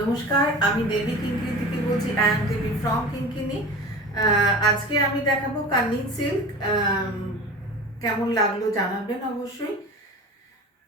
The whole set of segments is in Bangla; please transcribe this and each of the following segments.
নমস্কার, আমি দেবী কিঙ্কিনি থেকে বলছি। আই এম দেবী ফ্রম কিঙ্কিনি। আজকে আমি দেখাবো কান্নি সিল্ক। কেমন লাগলো জানাবেন অবশ্যই।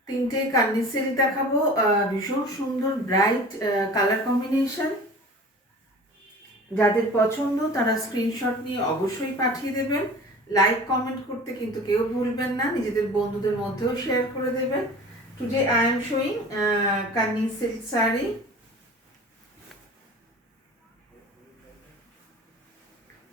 তিনটে কান্নি সিল্ক দেখাবো, ভীষণ সুন্দর ব্রাইট কালার কম্বিনেশন। যাদের পছন্দ তারা স্ক্রিনশট নিয়ে অবশ্যই পাঠিয়ে দেবেন। লাইক কমেন্ট করতে কিন্তু কেউ ভুলবেন না, নিজেদের বন্ধুদের মধ্যেও শেয়ার করে দেবেন। Today I am showing Kanni silk sari.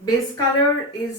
Base color is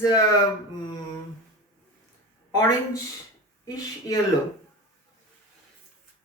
orange-ish yellow.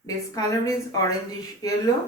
Base color is orange-ish yellow.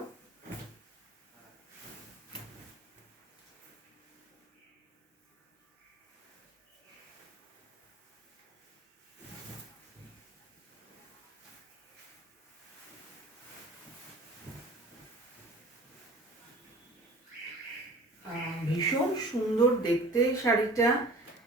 ভীষণ সুন্দর দেখতে শাড়িটা।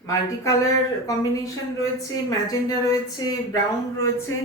মাল্টি কালার কম্বিনেশন রয়েছে, ম্যাজেন্ডা রয়েছে, ব্রাউন রয়েছে।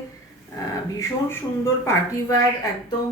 ভীষণ সুন্দর পার্টি ওয়্যার, একদম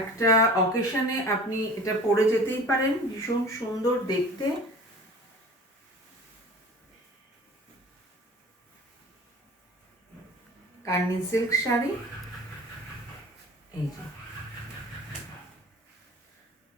একটা অকেশনে আপনি এটা পরে যেতেই পারেন। ভীষণ সুন্দর দেখতে। কান্নি সিল্ক শাড়ি, এই যে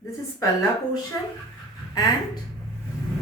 this is palla portion and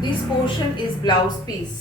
this portion is blouse piece.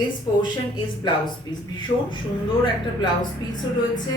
This portion is blouse piece. ভীষণ সুন্দর একটা ব্লাউজ পিসও রয়েছে,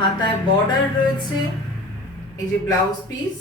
হাতায় বর্ডার রয়েছে। এই যে ব্লাউজ পিস,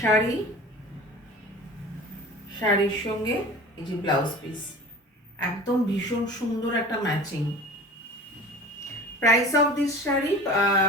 শাড়ি, শাড়ির সঙ্গে এই যে ব্লাউজ পিস, একদম ভীষণ সুন্দর একটা matching. Price of this sari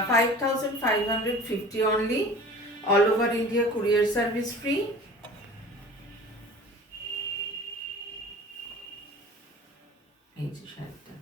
5550 only. All over India courier service free. এই যে শাড়িটা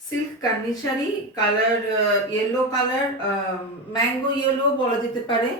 silk Kanni sari, colour yellow colour, mango yellow বলা যেতে পারে।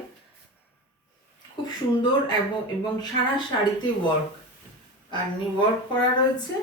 খুব সুন্দর এবং সারা শাড়িতে ওয়ার্ক, কান্নি ওয়ার্ক করা রয়েছে।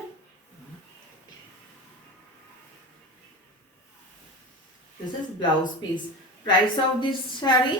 This is blouse piece. Price of this sari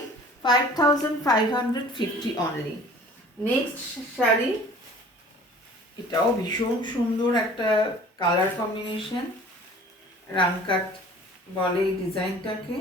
5550 only. Next sari, এটাও ভীষণ সুন্দর একটা কালার কম্বিনেশন। রানকাট বলে এই ডিজাইনটাকে।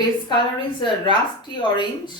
Base color is rusty orange.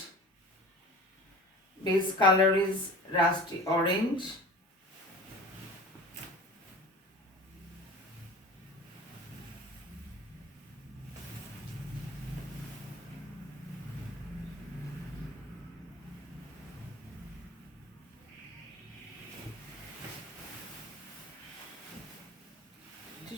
Base color is rusty orange.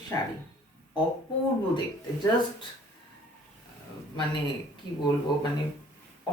Sari অপূর্ব দেখতে, জাস্ট মানে কি বলবো, মানে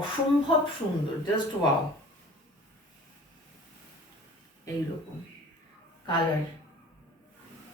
অসম্ভব সুন্দর, জাস্ট ওয়াও। এইরকম কালার,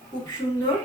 খুব সুন্দর।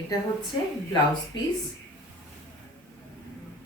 এটা হচ্ছে blouse piece.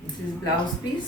This is blouse piece.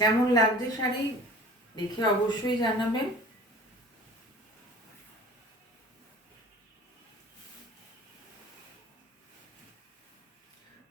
কেমন লাগছে শাড়ি দেখে অবশ্যই জানাবেন।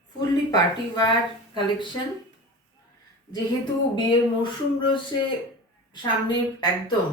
Fully party wear collection. যেহেতু বিয়ের মরশুম রয়েছে সামনে একদম,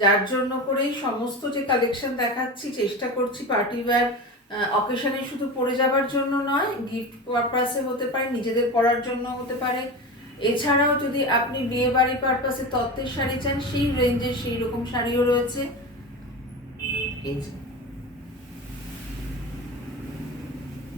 যার জন্য করেই সমস্ত যে কালেকশন দেখাচ্ছি চেষ্টা করছি পার্টি ওয়্যার অকেশনে শুধু পরে যাবার জন্য নয়, গিফট পারপাসে হতে পারে, নিজেদের পরার জন্য হতে পারে। এছাড়াও যদি আপনি বিয়ে বাড়ি পারপাসে তত্ত্বের শাড়ি চান, সেই রেঞ্জের সেই রকম শাড়িও রয়েছে। এই যে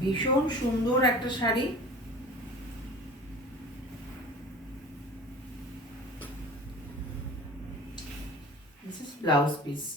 ভীষণ সুন্দর একটা sari. This is blouse piece.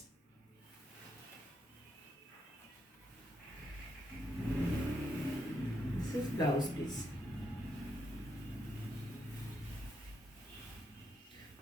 Is blouse piece.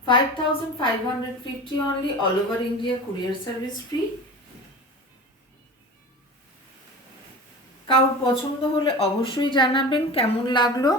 5550 only, all over India, courier service free. কারোর পছন্দ হলে অবশ্যই জানাবেন কেমন লাগলো।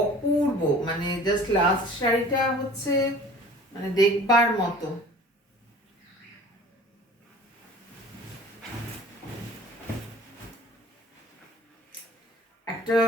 অপূর্ব, মানে জাস্ট লাস্ট শাড়িটা হচ্ছে মানে দেখবার মতো। একটা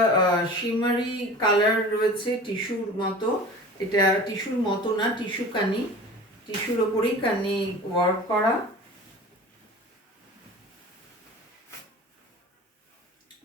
শিমারি কালার রয়েছে টিস্যুর মতো, এটা টিস্যুর মতো না, টিস্যু কানি, টিস্যুর ওপরেই কানি ওয়ার্ক করা,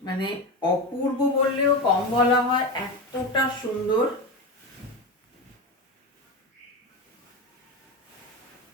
মানে অপূর্ব বললেও কম বলা হয়, এতটা সুন্দর।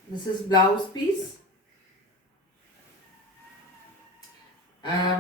This is blouse piece.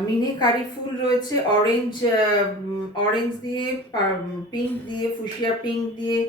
Mini কারি ফুল রয়েছে, অরেঞ্জ দিয়ে, পিঙ্ক দিয়ে, ফুশিয়া পিঙ্ক দিয়ে,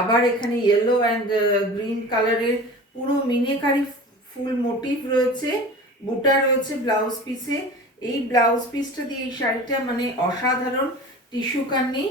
আবার এখানে ইয়েলো অ্যান্ড গ্রিন কালারের পুরো মিনিকারি ফুল মোটিভ রয়েছে, বুটা রয়েছে ব্লাউজ পিসে। এই ব্লাউজ পিসটা দিয়ে এই শাড়িটা মানে অসাধারণ। টিস্যু কানি,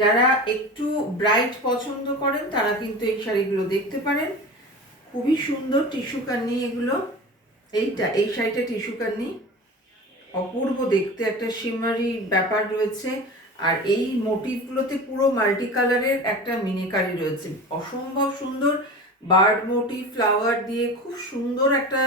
যারা একটু ব্রাইট পছন্দ করেন তারা কিন্তু এই শাড়িগুলো দেখতে পারেন, খুবই সুন্দর টিস্যু কানি এগুলো। এই শাড়িটা টিস্যু কানি, অপূর্ব দেখতে, একটা শিমারি ব্যাপার রয়েছে। আর এই মোটিভগুলোতে পুরো মাল্টি কালারের একটা মিনিকারি রয়েছে, অসম্ভব সুন্দর। বার্ড মোটিভ ফ্লাওয়ার দিয়ে খুব সুন্দর একটা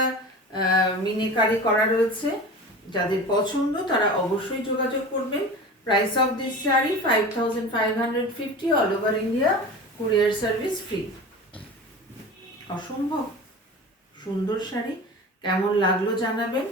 মিনিকারি করা রয়েছে। যাদের পছন্দ তারা অবশ্যই যোগাযোগ করবেন। Price of this sari 5550, all over India, courier service free. অসম্ভব সুন্দর শাড়ি, কেমন লাগলো জানাবেন।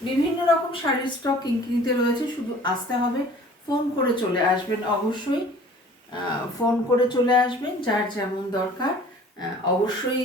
বিভিন্ন রকম শাড়ির স্টক কিনকিনিতে রয়েছে, শুধু আসতে হবে, ফোন করে চলে আসবেন অবশ্যই, ফোন করে চলে আসবেন যার যেমন দরকার। অবশ্যই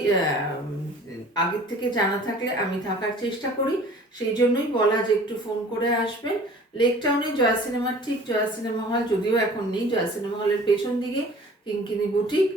আগের থেকে জানা থাকলে আমি থাকার চেষ্টা করি, সেই জন্যই বলা যে একটু ফোন করে আসবেন। লেক টাউনে জয়া সিনেমার ঠিক, জয়া সিনেমা হল যদিও এখন নেই, জয়া সিনেমা হলের পেছন দিকে কিনকিনি বুটিক,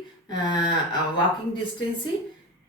ওয়াকিং ডিস্টেন্সই।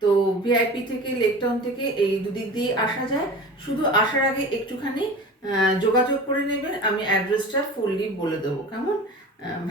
তো ভিআইপি থেকে, লেক টাউন থেকে এই দুদিক দিয়ে আসা যায়। শুধু আসার আগে একটুখানি যোগাযোগ করে নেবেন, আমি অ্যাড্রেসটা ফুললি বলে দেবো। কেমন,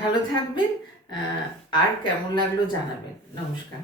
ভালো থাকবেন, আর কেমন লাগলো জানাবেন। নমস্কার।